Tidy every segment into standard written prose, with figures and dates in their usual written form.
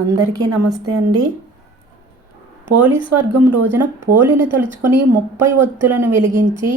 అందరికీ నమస్తే అండి. పోలీస్ వర్గం రోజున పోలిని తలుచుకొని 30 ఒత్తులను వెలిగించి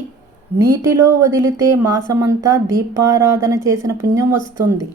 నీటిలో వదిలితే మాసమంతా దీపారాధన చేసిన పుణ్యం వస్తుంది.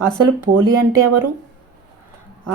అసలు పోలి అంటే ఎవరు?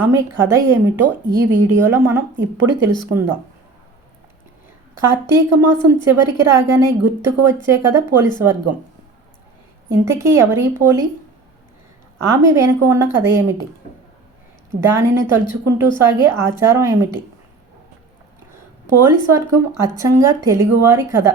ఆమె కథ ఏమిటో ఈ వీడియోలో మనం ఇప్పుడు తెలుసుకుందాం. కార్తీక మాసం చివరికి రాగానే గుర్తుకు వచ్చే కథ పోలీస్ వర్గం. ఇంతకీ ఎవరి పోలి? ఆమె వెనుక ఉన్న కథ ఏమిటి? దానిని తలుచుకుంటూ సాగే ఆచారం ఏమిటి? పోలీస్ వర్గం అచ్చంగా తెలుగువారి కథ.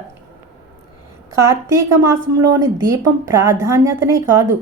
కార్తీక మాసంలోని దీపం ప్రాధాన్యతనే కాదు,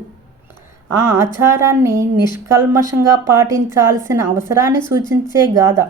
ఆ ఆచారాన్ని నిష్కల్మషంగా పాటించాల్సిన అవసరాన్ని సూచించే గాథ.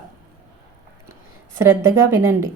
శ్రద్ధగా వినండి.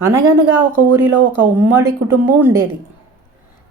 అనగనగా ఒక ఊరిలో ఒక ఉమ్మడి కుటుంబం ఉండేది.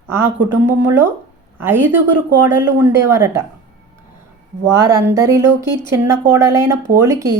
ఆ కుటుంబంలో 5 కోడళ్ళు ఉండేవారట. వారందరిలోకి చిన్న కోడలైన పోలికి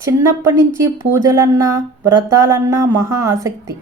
చిన్నప్పటి నుంచి పూజలన్నా వ్రతాలన్నా మహా ఆసక్తి.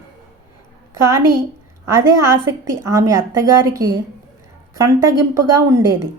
కానీ అదే ఆసక్తి ఆమె అత్తగారికి కంటగింపుగా ఉండేది.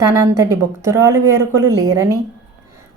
తనంతటి భక్తురాలు వేరొకరు లేరని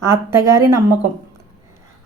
ఆ అత్తగారి నమ్మకం.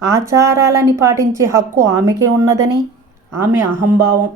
ఆచారాలని పాటించే హక్కు ఆమెకే ఉన్నదని ఆమె అహంభావం.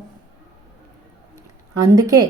అందుకే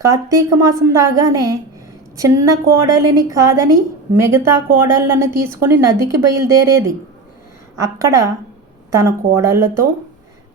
కార్తీక మాసం రాగానే చిన్న కోడలిని కాదని మిగతా కోడళ్ళను తీసుకొని నదికి బయలుదేరేది. అక్కడ తన కోడళ్ళతో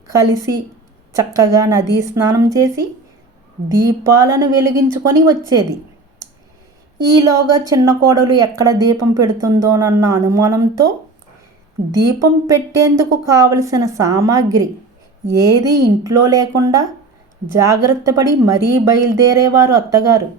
కలిసి చక్కగా నదీ స్నానం చేసి దీపాలను వెలిగించుకొని వచ్చేది. ఈలోగా చిన్న కోడలు ఎక్కడ దీపం పెడుతుందోనన్న అనుమానంతో దీపం పెట్టేందుకు కావలసిన సామాగ్రి ఏదీ ఇంట్లో లేకుండా జాగ్రత్తపడి మరీ బయలుదేరేవారు అత్తగారు.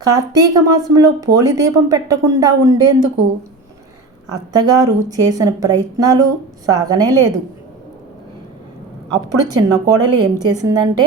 కార్తీక మాసంలో పోలి దీపం పెట్టకుండా ఉండేందుకు అత్తగారు చేసిన ప్రయత్నాలు సాగనే లేదు. అప్పుడు చిన్న కోడలు ఏం చేసిందంటే,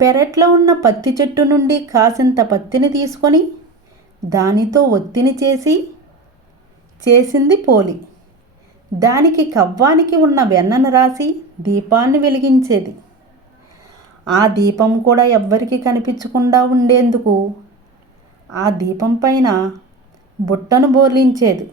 పెరట్లో ఉన్న పత్తి చెట్టు నుండి కాసింత పత్తిని తీసుకొని దానితో ఒత్తిని చేసింది పోలి. దానికి కవ్వానికి ఉన్న వెన్నను రాసి దీపాన్ని వెలిగించేది. ఆ దీపం కూడా ఎవ్వరికీ కనిపించకుండా ఉండేందుకు ఆ దీపం పైన బుట్టను బోర్లించేది.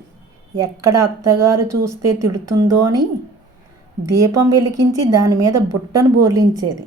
ఎక్కడ అత్తగారు చూస్తే తిడుతుందో అని దీపం వెలిగించి దాని మీద బుట్టను బోర్లించేది.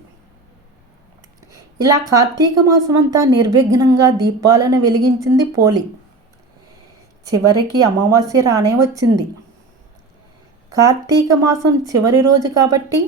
ఇలా కార్తీక మాసం అంతా నిర్విఘ్నంగా దీపాలను వెలిగించింది పోలి. చివరికి అమావాస్య రానే వచ్చింది. కార్తీక మాసం చివరి రోజు కాబట్టి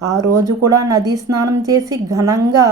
ఆ రోజు కూడా నదీ స్నానం చేసి ఘనంగా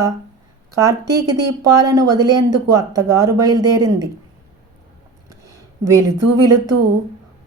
కార్తీక దీపాలను వదిలేందుకు అత్తగారు బయలుదేరింది. వెళుతూ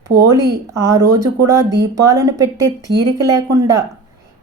పోలి ఆ రోజు కూడా దీపాలను పెట్టే తీరిక లేకుండా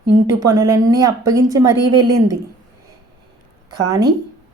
ఇంటి పనులన్నీ అప్పగించి మరీ వెళ్ళింది. కానీ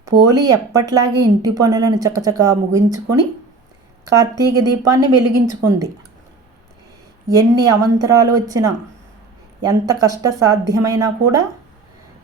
పోలి ఎప్పట్లాగే ఇంటి పనులను చకచకా ముగించుకొని కార్తీక దీపాన్ని వెలిగించుకుంది. ఎన్ని అవంతరాలు వచ్చినా, ఎంత కష్టసాధ్యమైనా కూడా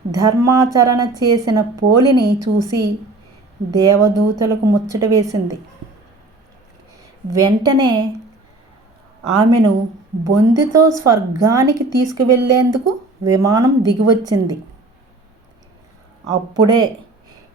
ధర్మాచరణ చేసిన పోలిని చూసి దేవదూతలకు ముచ్చట వేసింది. వెంటనే ఆమెను బొందితో స్వర్గానికి తీసుకువెళ్లేందుకు విమానం దిగివచ్చింది. అప్పుడే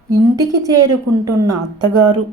ఇంటికి చేరుకుంటున్న అత్తగారు,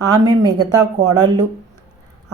ఆమె మిగతా కోడళ్ళు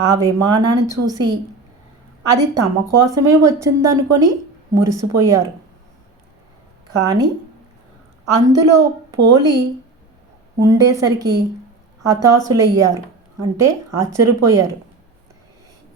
ఆ విమానాన్ని చూసి అది తమ కోసమే వచ్చిందనుకొని మురిసిపోయారు. కానీ అందులో పోలి ఉండేసరికి హతాశులయ్యారు, అంటే ఆశ్చర్యపోయారు.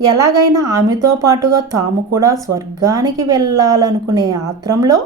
ఎలాగైనా ఆమెతో పాటుగా తాము కూడా స్వర్గానికి వెళ్ళాలనుకునే ఆత్రంలో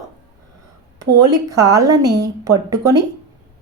పోలి కాళ్ళని పట్టుకొని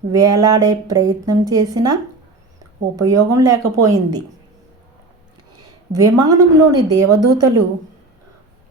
వేలాడే ప్రయత్నం చేసినా ఉపయోగం లేకపోయింది. విమానంలోని దేవదూతలు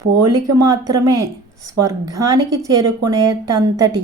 పోలికి మాత్రమే స్వర్గానికి చేరుకునేటంతటి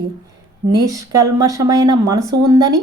నిష్కల్మషమైన మనసు ఉందని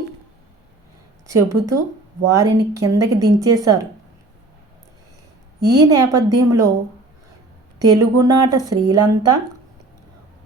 చెబుతూ వారిని కిందకి దించేశారు. ఈ నేపథ్యంలో తెలుగునాట స్త్రీలంతా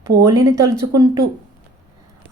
పోలిని తలుచుకుంటూ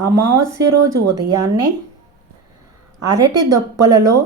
అమావాస్య రోజు ఉదయాన్నే అరటి దొప్పలలో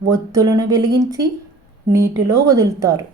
ఒత్తులను వెలిగించి నీటిలో వదులుతారు.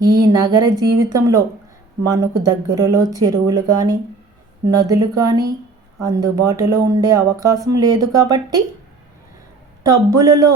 ఈ నగర జీవితంలో మనకు దగ్గరలో చెరువులు కానీ నదులు కానీ అందుబాటులో ఉండే అవకాశం లేదు కాబట్టి టబ్బులలో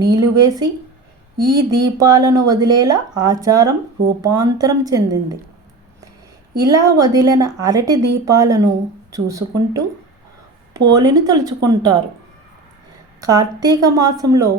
నీళ్లు వేసి ఈ దీపాలను వదిలేలా ఆచారం రూపాంతరం చెందింది. ఇలా వదిలిన అరటి దీపాలను చూసుకుంటూ పోలిని తలుచుకుంటారు. కార్తీక మాసంలో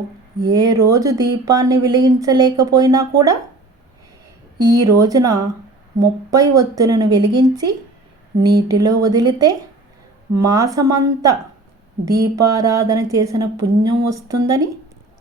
ఏ రోజు దీపాన్ని వెలిగించలేకపోయినా కూడా ఈ రోజున 30 ఒత్తులను వెలిగించి నీటిలో వదిలితే మాసమంతా దీపారాధన చేసిన పుణ్యం వస్తుందని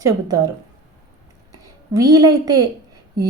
చెబుతారు. వీలైతే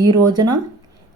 ఈ రోజున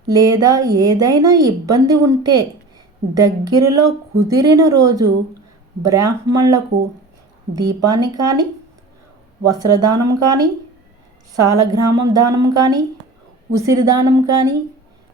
లేదా ఏదైనా ఇబ్బంది ఉంటే దగ్గరలో కుదిరిన రోజు బ్రాహ్మణులకు దీపాన్ని కానీ, వస్త్రదానం కానీ, సాలగ్రామం దానం కానీ, ఉసిరి దానం కానీ,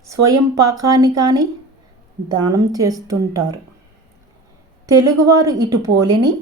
స్వయం పాకాన్ని కానీ దానం చేస్తుంటారు. తెలుగువారు ఇటు పోలిని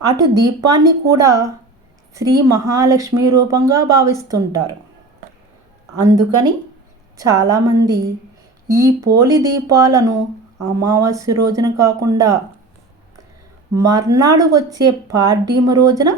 అటు దీపాన్ని కూడా శ్రీ మహాలక్ష్మి రూపంగా భావిస్తుంటారు. అందుకని చాలామంది ఈ పోలి దీపాలను అమావాస్య రోజున కాకుండా మర్నాడు వచ్చే పాడ్యమి రోజున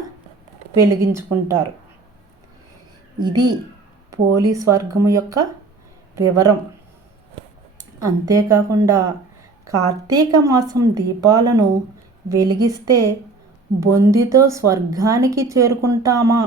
వెలిగించుకుంటారు. ఇది పోలి స్వర్గము యొక్క వివరం. అంతేకాకుండా కార్తీక మాసం దీపాలను వెలిగిస్తే బొందితో స్వర్గానికి చేరుకుంటామా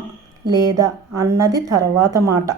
లేదా అన్నది తర్వాత మాట.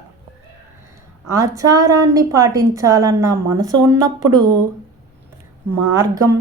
ఆచారాన్ని పాటించాలన్న మనసు ఉన్నప్పుడు మార్గం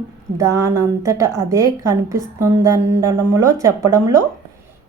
దానంతట అదే కనిపిస్తుందనడంలో చెప్పడంలో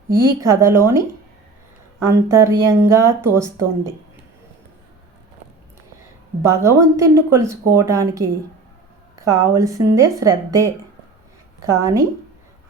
ఈ కథలోని అంతర్యంగా తోస్తుంది. భగవంతుణ్ణి కొలుచుకోవటానికి కావలసిందే శ్రద్ధే, కానీ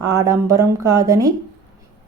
ఆడంబరం కాదని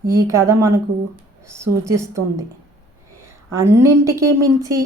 ఈ కథ మనకు సూచిస్తుంది. అన్నింటికీ మించి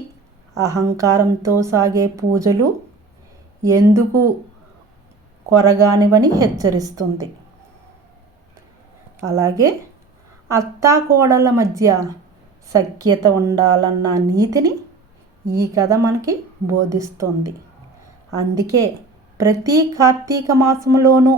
అహంకారంతో సాగే పూజలు ఎందుకు కొరగానివని హెచ్చరిస్తుంది. అలాగే అత్తాకోడళ్ళ మధ్య సఖ్యత ఉండాలన్న నీతిని ఈ కథ మనకి బోధిస్తుంది. అందుకే ప్రతి కార్తీక మాసంలోనూ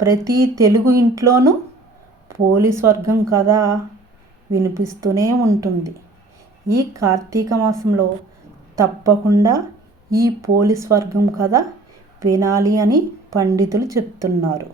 ప్రతి తెలుగు ఇంట్లోనూ పోలి స్వర్గం కథ వినిపిస్తూనే ఉంటుంది. ఈ కార్తీక మాసంలో తప్పకుండా ఈ పోలి స్వర్గం కథ వినాలి అని పండితులు చెప్తున్నారు.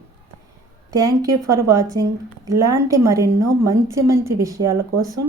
Thank you for watching. ఇలాంటి మరెన్నో మంచి మంచి విషయాల కోసం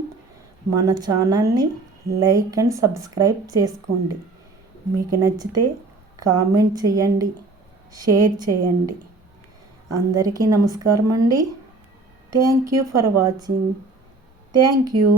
మన ఛానల్ని లైక్ అండ్ సబ్స్క్రైబ్ చేసుకోండి. మీకు నచ్చితే కామెంట్ చేయండి, షేర్ చేయండి. అందరికీ నమస్కారం అండి. Thank you for watching. Thank you.